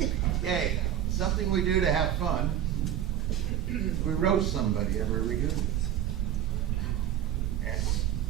Okay, something we do to have fun. We roast somebody every reunion. And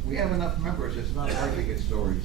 we have enough members, it's not hard to get stories.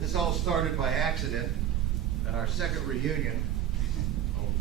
This all started by accident at our second reunion.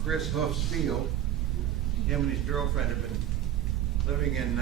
Chris Hoof's field. Him and his girlfriend have been living in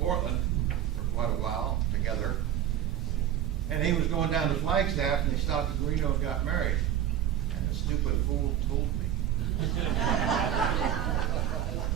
Portland for quite a while together. And he was going down to Flagstaff and he stopped at Reno and got married. And the stupid fool told me.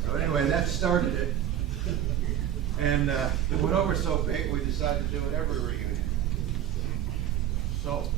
So anyway, that started it. And it went over so big we decided to do it every reunion. So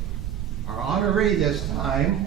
our honoree this time,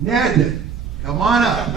Ned, come on up.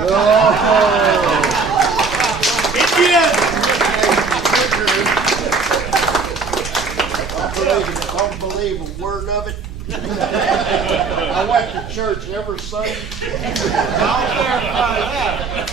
Don't believe a word of it. I went to church every Sunday. I'll verify that.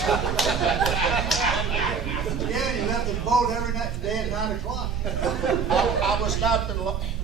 Yeah, you left the boat every day at 9 o'clock. I was not the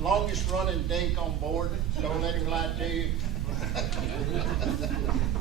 longest running dink on board. Don't let him lie to you.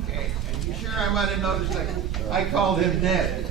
Okay, and you sure I might have noticed that I called him Ned.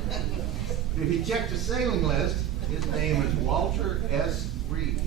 If you check the sailing list, his name is Walter S. Reed.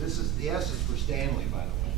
This is the S is for Stanley, by the way.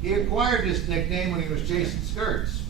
He acquired this nickname when he was chasing skirts.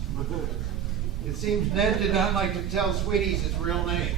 It seems Ned did not like to tell sweeties his real name.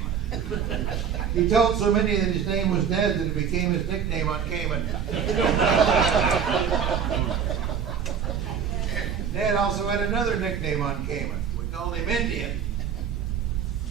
He told so many that his name was Ned that it became his nickname on Cayman. Ned also had another nickname on Cayman. We called him Indian.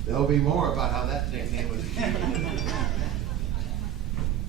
There'll be more about how that nickname was achieved.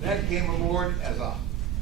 Ned came aboard as a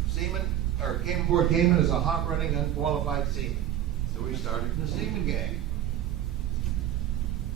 seaman, or came aboard Cayman as a hot running unqualified seaman. So we started in the seaman gang.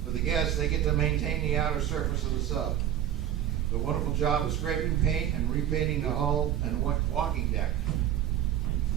For the guests, they get to maintain the outer surface of the sub. The wonderful job of scraping paint and repainting the hull and walking deck.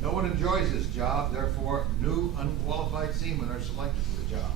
No one enjoys this job, therefore new unqualified seamen are selected for the job.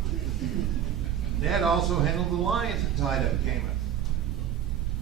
Ned also handled the lines that tied up Cayman.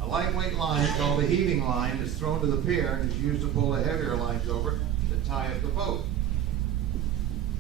A lightweight line called a heaving line is thrown to the pier and is used to pull the heavier lines over to tie up the boat.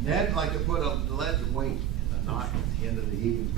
Ned liked to put a lead weight in the knot at the end of the heaving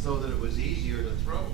so that it was easier to throw.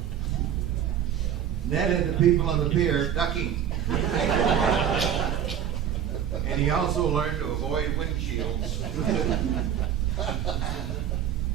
Ned had the people on the pier ducking. And he also learned to avoid windshields.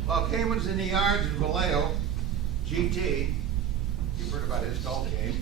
While Cayman's in the yards in Vallejo, GT, you've heard about his golf game,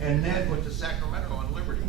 and Ned went to Sacramento and Liberty.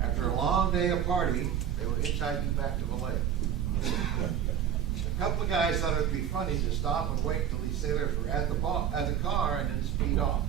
After a long day of partying, they were hitchhiking back to Vallejo. A couple of guys thought it would be funny to stop and wait until these sailors were at the car and then speed off.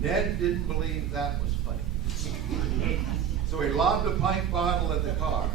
Ned didn't believe that was funny. So he lobbed a pint bottle at the car.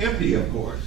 Empty, of course.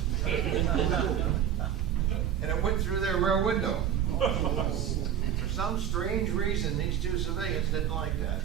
And it went through their rear window. For some strange reason, these two civilians didn't like that.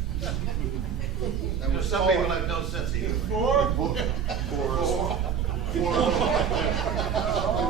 Some people have no sense of humor. Four.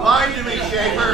Lie to me, Schaefer.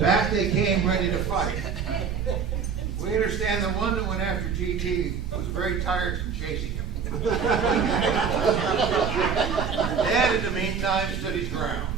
Back they came ready to fight. We understand the one that went after GT was very tired from chasing him. Ned, in the meantime, stood his ground.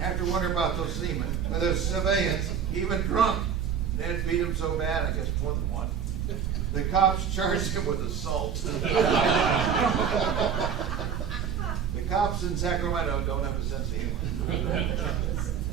After wondering about those seamen, those civilians, even drunk, Ned beat him so bad, I guess more than one. The cops charged him with assault. The cops in Sacramento don't have a sense of humor.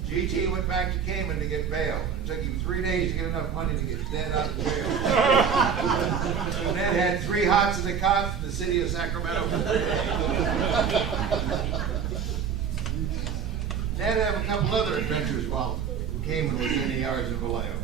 GT went back to Cayman to get bail. It took him 3 days to get enough money to get Ned out of jail. Ned had 3 hots in the cops in the city of Sacramento. Ned had a couple other adventures while Cayman was in the yards of Vallejo.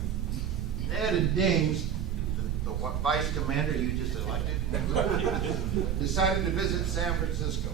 Ned and Dings, the vice commander you just elected, decided to visit San Francisco.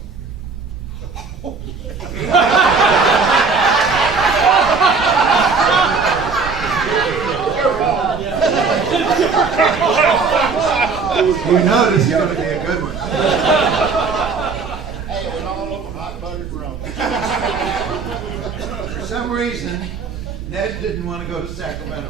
You know this is going to be a good one. Hey, it was all over hot buttered rum. For some reason, Ned didn't want to go to Sacramento.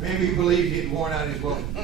Maybe he believed he'd worn out his welcome.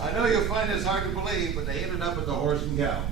I know you'll find this hard to believe, but they ended up at the Horse and Cow.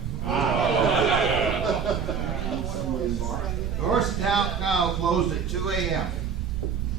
The Horse and Cow closed at 2 a.m.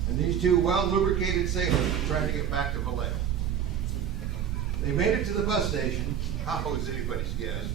and these two well-lubricated sailors were trying to get back to Vallejo. They made it to the bus station. How was anybody's guess?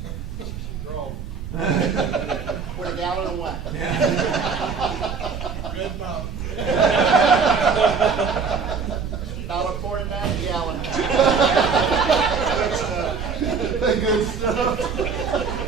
With a gallon of wine. Good mouth. $1.49 a gallon. Good stuff.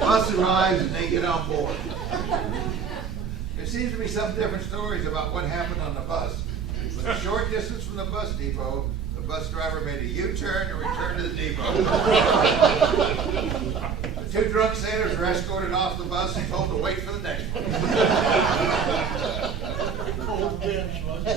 Bus arrives and they get on board. There seems to be some different stories about what happened on the bus. But a short distance from the bus depot, the bus driver made a U-turn to return to the depot. The two drunk sailors were escorted off the bus and told to wait for the next one. Old bench, wasn't it?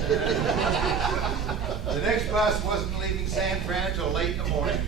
The next bus wasn't leaving San Fran until late in the morning.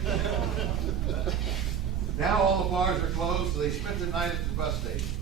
Now all the bars are closed, so they spent the night at the bus station.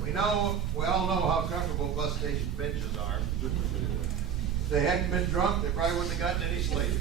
We all know how comfortable bus station benches are. If they hadn't been drunk, they probably wouldn't have gotten any sleep.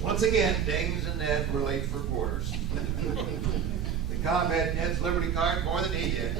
Once again, Dings and Ned were late for quarters. The cob had Ned's Liberty card more than he did.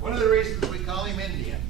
One of the reasons we call him Indian,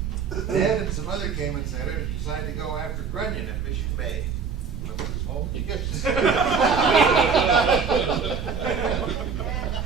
Ned and some other Cayman sailors decided to go after Grunion at Mission Bay.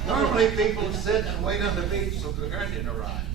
Normally people sit and wait on the beach till the Grunion arrived.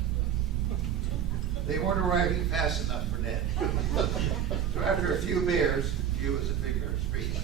They weren't arriving fast enough for Ned. So after a few beers, few is a figure of speech,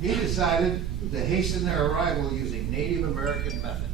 he decided to hasten their arrival using Native American methods.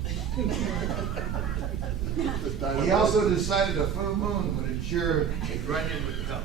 He also decided a full moon would ensure a Grunion would come.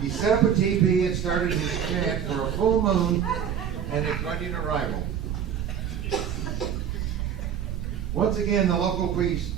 He set up a teepee and started his chant for a full moon and a Grunion arrival. Once again, the local police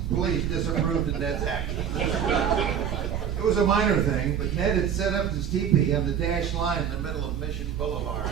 disapproved of Ned's action. It was a minor thing, but Ned had set up his teepee on the dashed line in the middle of Mission Boulevard.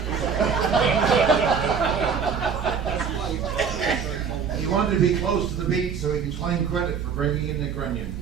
He wanted to be close to the beach so he could claim credit for bringing in the Grunion.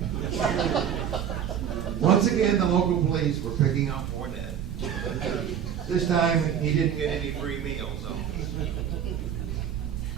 Once again, the local police were picking on poor Ned. This time, he didn't get any free meals, though.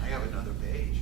I have another page.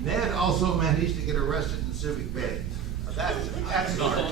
Ned also managed to get arrested in Civic Bay. That's an art.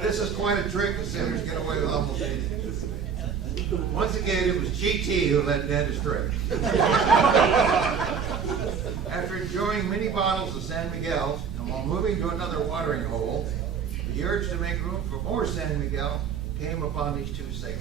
This is quite a trick that sailors get away with almost anything. Once again, it was GT who led Ned astray. After enjoying many bottles of San Miguel, and while moving to another watering hole, the urge to make room for more San Miguel came upon these two sailors.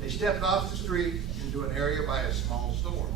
They stepped off the street into an area by a small store.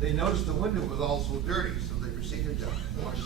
They noticed the window was also dirty, so they proceeded to wash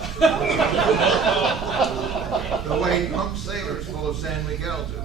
the way drunk sailors full of San Miguel do.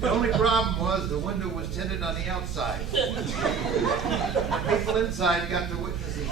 The only problem was the window was tinted on the outside. The people inside got to witness it.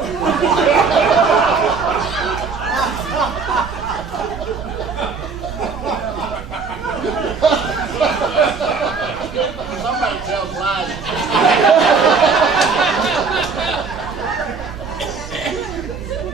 Somebody tells lies.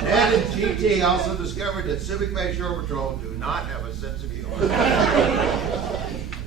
Ned and GT also discovered that Civic Bay Shore Patrol do not have a sense of humor.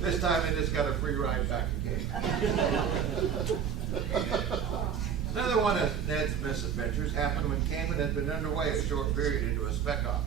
This time they just got a free ride back to Cayman. Another one of Ned's misadventures happened when Cayman had been underway a short period into a spec op.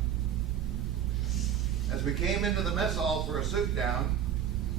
As we came into the mess hall for a soup down,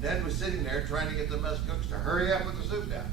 Ned was sitting there trying to get the mess cooks to hurry up with the soup down.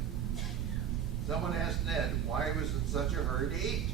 Someone asked Ned why he was in such a hurry to eat.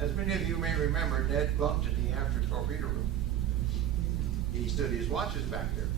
As many of you may remember, Ned bunked in the after torpedo room. He stood his watches back there,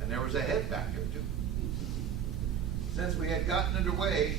and there was a head back there too. Since we had gotten underway,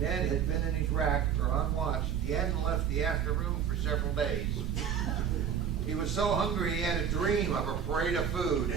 Ned had been in his rack or on watch. He hadn't left the after room for several days. He was so hungry he had a dream of a parade of food.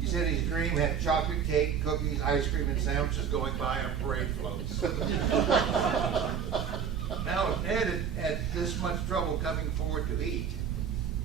He said his dream had chocolate cake, cookies, ice cream, and sandwiches going by on parade floats. Now, if Ned had this much trouble coming forward to eat,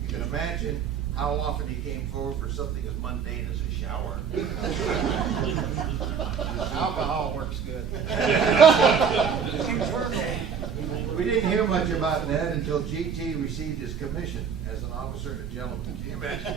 you can imagine how often he came forward for something as mundane as a shower. Alcohol works good. We didn't hear much about Ned until GT received his commission as an officer and a gentleman. Can you imagine?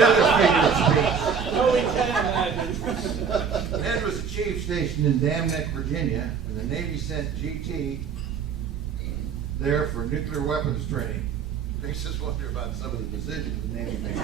Another figure of speech. Ned was a chief stationed in Dam Neck, Virginia, and the Navy sent GT there for nuclear weapons training. Makes us wonder about some of the decisions the Navy made.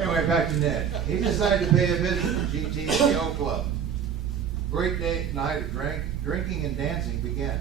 Anyway, back to Ned. He decided to pay a visit to GT at the O Club. Great night of drinking and dancing began.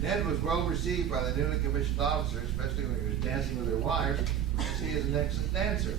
Ned was well received by the newly commissioned officers, especially when he was dancing with their wives, as he is an excellent dancer.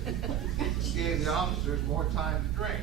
This gave the officers more time to drink.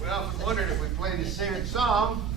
We often wondered if we played his favorite song.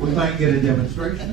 We might get a demonstration.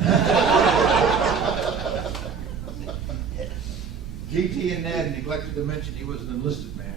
GT and Ned neglected to mention he was an enlisted man.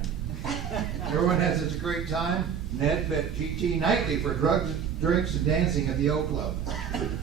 Everyone had such a great time. Ned met GT nightly for drugs, drinks, and dancing at the O Club.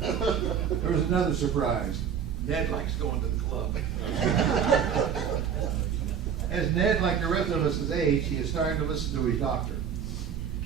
There was another surprise. Ned likes going to the club. As Ned, like the rest of us his age, he is starting to listen to his doctor.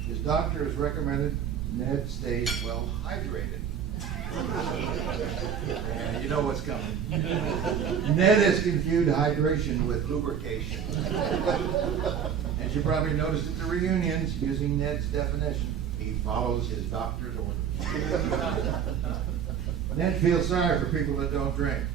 His doctor has recommended Ned stays well hydrated. And you know what's coming. Ned has confused hydration with lubrication. As you probably noticed at the reunions, using Ned's definition, he follows his doctor's orders. Ned feels sorry for people that don't drink.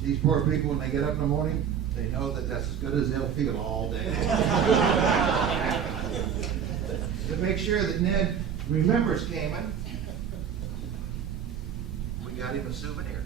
These poor people, when they get up in the morning, they know that that's as good as they'll feel all day. To make sure that Ned remembers Caiman, we got him a souvenir.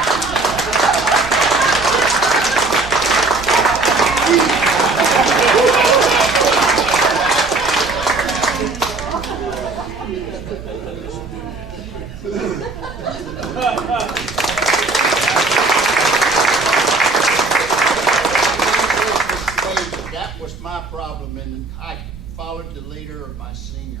That was my problem, and I followed the leader of my seniors.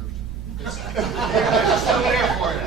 There's a souvenir for you.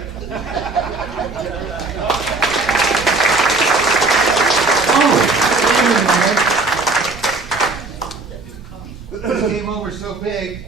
This came over so big,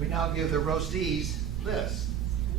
we now give the roastees this.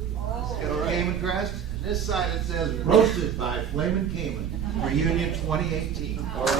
It's got a Caiman crest, and this side it says, roasted by Flamin' Caiman, Reunion 2018. All right.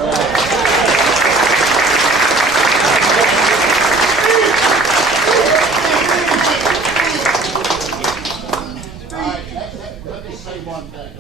Let me say one thing.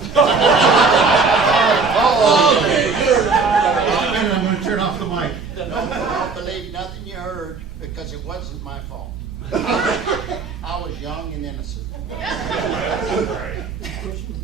And I'm going to turn off the mic. Don't believe nothing you heard, because it wasn't my fault. I was young and innocent.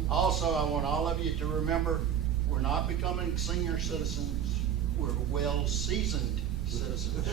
Also, I want all of you to remember, we're not becoming senior citizens, we're well-seasoned citizens.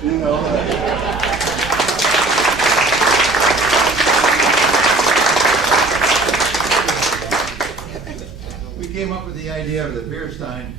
We came up with the idea of the beer stein,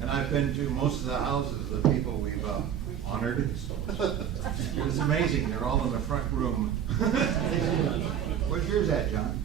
and I've been to most of the houses of the people we've honored. It was amazing. They're all in the front room. Where's yours at, John?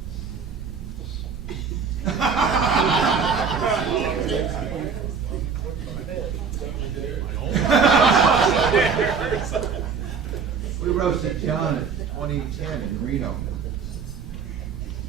We roasted John at 2010 in Reno.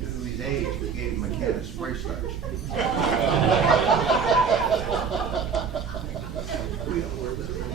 Due to his age, we gave him a can of spray starch.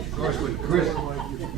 Of course, when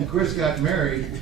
Chris got married,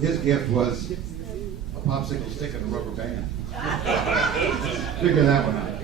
his gift was a popsicle stick and a rubber band. Figure that one out.